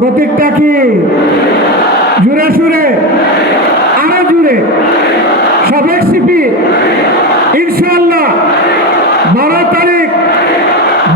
প্রতীকটা কি? জুড়ে সুরে, আরো জুড়ে, সাবেক সিপি ইনশাআল্লাহ 12 তারিখ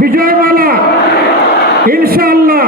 বিজয়মালা ইনশাআল্লাহ।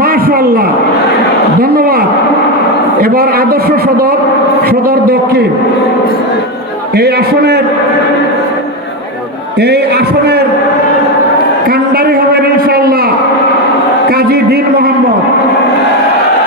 মাশাআল্লাহ, ধন্যবাদ। এবার আদর্শ সদর দক্ষিণ এই আসনের কান্ডারি হবেন ইনশাআল্লাহ কাজী দিন মোহাম্মদ।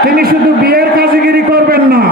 তিনি শুধু বিয়ের কাজীগিরি করবেন না,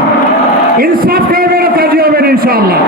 ইনসাফ কায়েমেরও কাজী হবেন ইনশাআল্লাহ।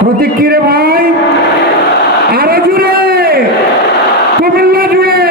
প্রতীক কি রে ভাই? আরো জুড়ে, কুমিল্লা জুড়ে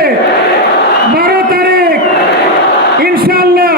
12 তারিখ ইনশাআল্লাহ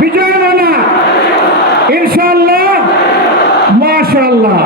বিজয়মালা ইনশাআল্লাহ। মাশাআল্লাহ।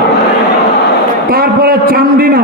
তারপরে চান্দিনা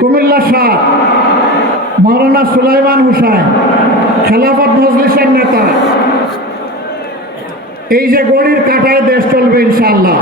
কুমিল্লা শাহ মাওলানা সুলাইমান হুসাইন খেলাফত মজলিসের নেতা। এই যে গড়ির কাটায় দেশ চলবে ইনশাআল্লাহ।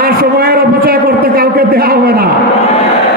আর সময়ের অপচয় করতে কাউকে দেওয়া হবে না।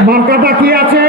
মার্কাটা কি আছে?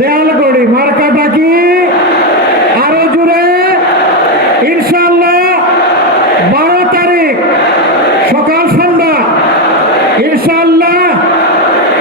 দেয়াল গড়ি। মার্কাটা কি? আরো জুড়ে ইনশাআল্লাহ 12 তারিখ সকাল সন্ধ্যা ইনশাআল্লাহ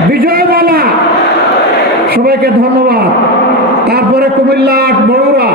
বিজয়মালা। সবাইকে ধন্যবাদ। তারপরে কুমিল্লা 8 বড়ুরা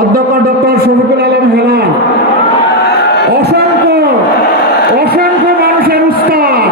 অধ্যক্ষ ডক্টর শফিকুল আলম হেলাল। অসংখ্য মানুষের উস্তাদ,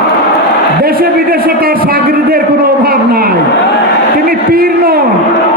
দেশে বিদেশে তার সাগরিদের কোনো অভাব নাই। তিনি পীর নন,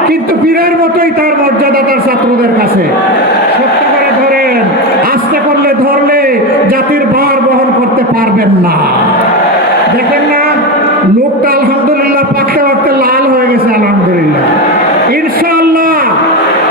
কিন্তু পীরের মতোই তার মর্যাদা তার ছাত্রদের কাছে। সত্য করে ধরেন, আস্তে করলে ধরলে জাতির ভার বহন করতে পারবেন না। দেখেন না লোকটা আলহামদুলিল্লাহ পাকতে পাকতে লাল হয়ে গেছে। আলহামদুলিল্লাহ ইনশাআল্লাহ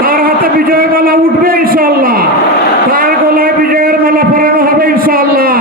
তার হাতে বিজয়মালা উঠবে ইনশাআল্লাহ। তার গলায় বিজয়ের মালা পরানো হবে ইনশাআল্লাহ।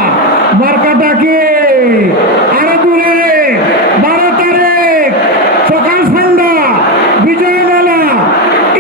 মার্কাটা কি? আরো দূরে 12 তারিখ সকাল সন্ধ্যা বিজয়মালা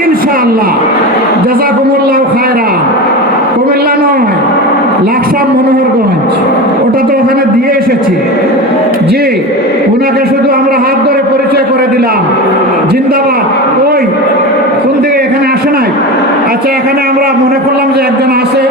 ইনশাআল্লাহ। জাযাকুমুল্লাহু খায়রা। কুমিল্লা নয়, লাকসাম মনোহরগঞ্জ, ওটা তো ওখানে দিয়ে এসেছি। জি, ওনাকে শুধু আমরা হাত ধরে পরিচয় করে দিলাম। জিন্দাবাদ। ওই কোন দিকে? এখানে আসে নাই? আচ্ছা, এখানে আমরা মনে করলাম যে একজন আছে,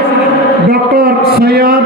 ডক্টর সৈয়দ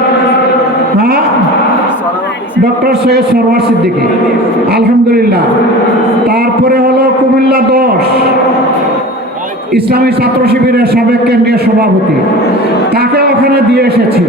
ডক্টর সৈয়দ সরওয়ার সিদ্দিকী। আলহামদুলিল্লাহ। তারপরে হলো কুমিল্লা 10 ইসলামী ছাত্র শিবিরের সাবেক কেন্দ্রীয় সভাপতি, তাকে ওখানে দিয়ে এসেছি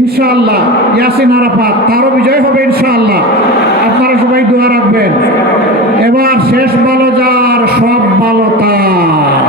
ইনশাআল্লাহ। ইয়াসিন আরাফাত, তারও বিজয় হবে ইনশাআল্লাহ। আপনারা সবাই দোয়া রাখবেন। এবার শেষ ভালো যার সব ভালো তার,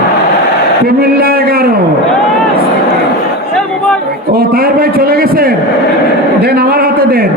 কুমিল্লা 11। ও তাহের ভাই চলে গেছেন? দেন, আমার হাতে দেন।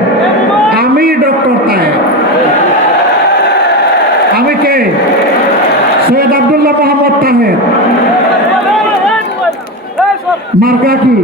আমি ডক্টর তাহের। আমি কে? সৈয়দ আব্দুল্লাহ মোহাম্মদ তাহের। মার্কা কি?